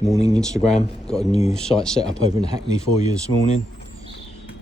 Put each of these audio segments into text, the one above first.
Morning Instagram, got a new site set up over in Hackney for you this morning.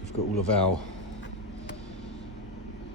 We've got all of our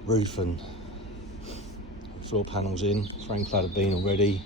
roof and floor panels in, frame cladded beam already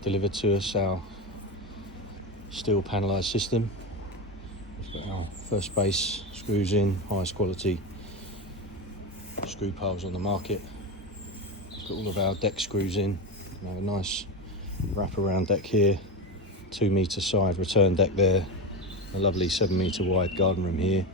delivered to us, our steel panelised system. We've got our first base screws in, highest quality screw piles on the market. We've got all of our deck screws in. We have a nice wrap-around deck here, 2 metre side return deck there, a lovely 7 metre wide garden room here,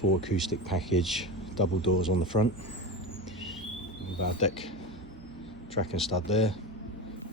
4 acoustic package, double doors on the front. With our deck track and stud there.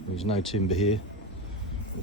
There's no timber here.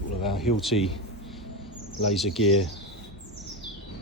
All of our Hilti laser gear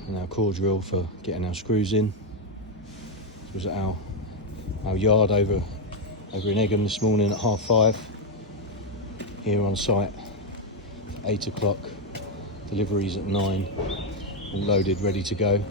and our core drill for getting our screws in. This was at our yard over in Egham this morning at 5:30. Here on site at 8 o'clock, deliveries at 9, all loaded, ready to go,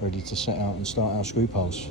ready to set out and start our screw piles.